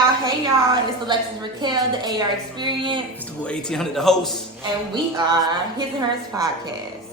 Hey y'all, it's Alexis Raquel, the AR Experience. It's the boy 1800, the host. And we are His and Hers Podcast.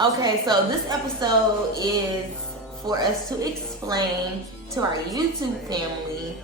Okay, so this episode is for us to explain to our YouTube family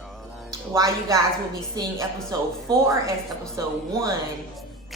why you guys will be seeing episode 4 as episode 1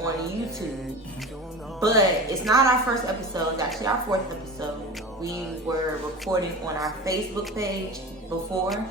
on YouTube. But it's not our first episode, it's actually our 4th episode. We were recording on our Facebook page before.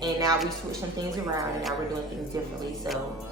And now we switched some things around, and now we're doing things differently. So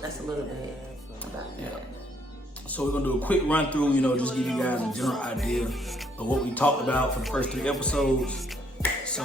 that's a little bit about that. So we're gonna do a quick run through, just give you guys a general idea of what we talked about for the first 3 episodes. So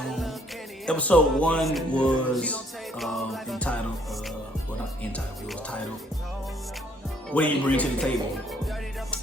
episode 1 was entitled, well not entitled, it was titled, "What Do You Bring to the Table?"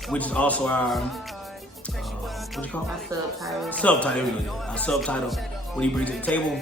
Which is also our what you call it? Our subtitle. Subtitle. Our subtitle, "What Do You Bring to the Table?"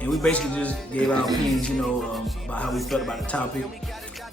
And we basically just gave our opinions, about how we felt about the topic.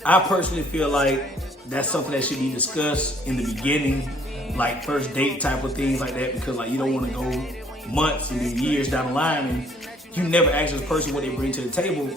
I personally feel like that's something that should be discussed in the beginning, like first date type of things like that, because you don't want to go months and then years down the line and you never ask this person what they bring to the table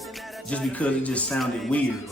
just because it just sounded weird.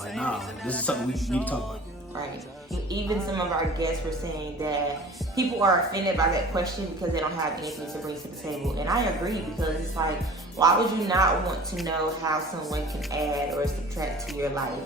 This is something we need to talk about. Right. Even some of our guests were saying that people are offended by that question because they don't have anything to bring to the table. And I agree, because it's like, why would you not want to know how someone can add or subtract to your life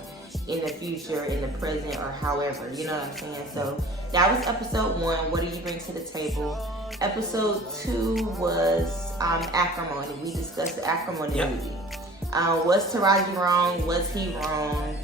in the future, in the present, or however, you know what I'm saying? So that was episode 1, what do you bring to the table? Episode 2 was acrimony. We discussed the acrimony movie. Was Taraji wrong? Was he wrong?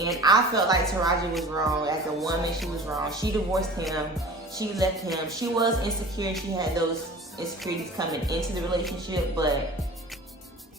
And I felt like Taraji was wrong. As a woman, she was wrong. She divorced him. She left him. She was insecure. She had those insecurities coming into the relationship. But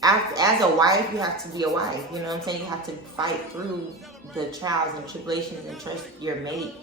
as a wife, you have to be a wife. You know what I'm saying? You have to fight through the trials and tribulations and trust your mate.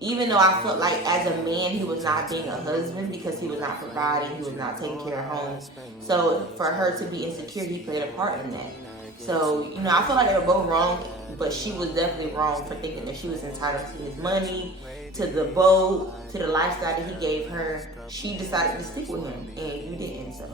Even though I felt like as a man, he was not being a husband because he was not providing. He was not taking care of home. So for her to be insecure, he played a part in that. So, I feel like they were both wrong, but she was definitely wrong for thinking that she was entitled to his money, to the boat, to the lifestyle that he gave her. She decided to stick with him, and you didn't, so.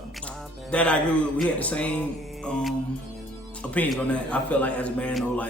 That I agree with. We had the same opinions on that. I feel like as a man, though,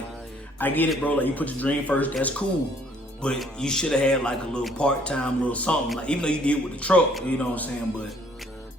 I get it, bro. You put your dream first, that's cool. But you should have had a little part-time, little something. Even though you did with the truck, you know what I'm saying? But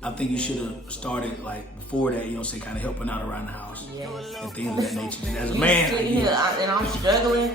I think you should have started before that, kind of helping out around the house and things of that nature. And as a man, sitting here and I'm struggling,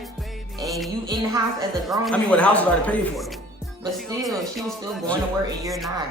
and you in the house as a grown man. The house is already paid for though. But still, she was still going to work, and you're not.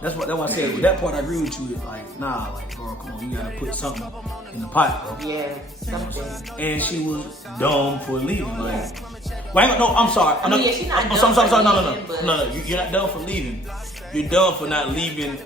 That's what I said. With that part, I agree with you. Bro, come on, you gotta put something in the pot, bro. Yeah, something. And she was dumb for leaving. I'm sorry. She's not dumb. I'm sorry. No. You're not dumb for leaving. You're dumb for not leaving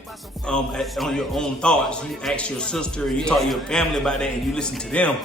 on your own thoughts. You asked your sister, you talk to your family about that, and you listen to them.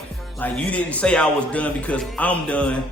You didn't say I was done because I'm done.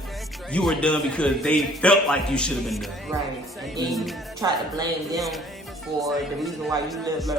You were done because they felt like you should have been done. Right. And then you tried to blame them for the reason why you left.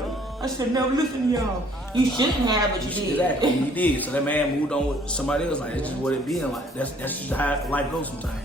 I should never listen to y'all. You shouldn't have, but you did. Exactly. You did. So that man moved on with somebody else. It's just what it being like. That's just how life goes sometimes.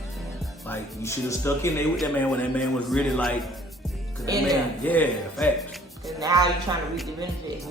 You should have stuck in there with that man when that man was really cause that man, facts. Cause now you're trying to reap the benefits.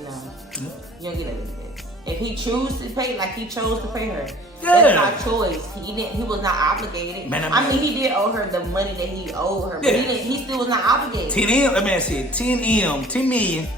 You don't get the benefits. If he chose to pay, he chose to pay her. That's not choice. He was not obligated. He did owe her the money that he owed her, but he still was not obligated. 10M, that man said 10 million,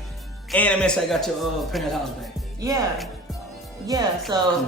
and that man said I got your parents' house back. Yeah. So,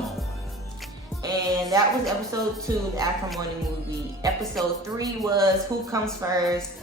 and that was episode 2, the acrimony movie. Episode 3 was Who Comes First.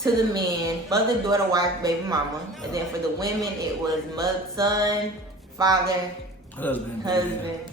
To the men, mother, daughter, wife, baby mama. And then for the women, it was mother, son, father, husband,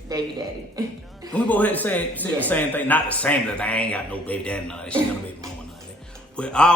baby daddy. We go ahead and say the same thing. Not the same that I ain't got no baby daddy, none of that. She got no baby mama, none of that. But I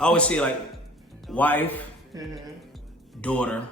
always say wife, daughter,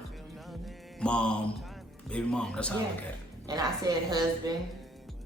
mom, baby mom. That's how I look at it. And I said husband,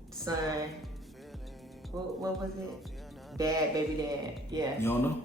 son. What was it? Dad, baby dad. Yeah. You don't know?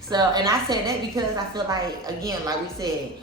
So, and I said that because I feel like, again, like we said,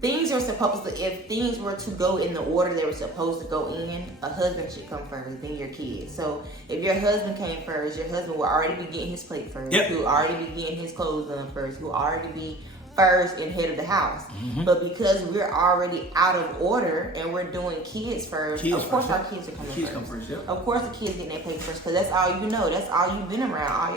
things are supposed to, if things were to go in the order they were supposed to go in, a husband should come first, then your kids. So if your husband came first, your husband will already be getting his plate first. Yep. He'll already be getting his clothes done first. He'll already be first and head of the house. But because we're already out of order and we're doing kids first, of course our kids are coming first. Come first, yeah. Of course the kids getting their plate first, because that's all you know. That's all you've been around all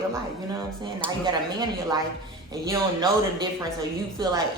your life. You know what I'm saying? Now you got a man in your life and you don't know the difference, or you feel like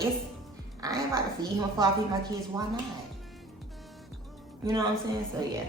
I ain't about to feed him before I feed my kids. Why not? You know what I'm saying? So yeah.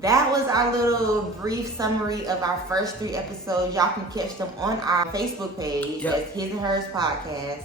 That was our little brief summary of our first 3 episodes. Y'all can catch them on our Facebook page. That's His and Hers Podcast.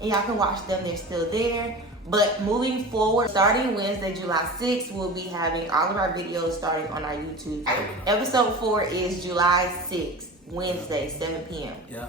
And y'all can watch them. They're still there. But moving forward, starting Wednesday, July 6th, we'll be having all of our videos starting on our YouTube. Episode 4 is July 6th, Wednesday, 7 p.m. Yeah.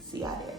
See y'all there.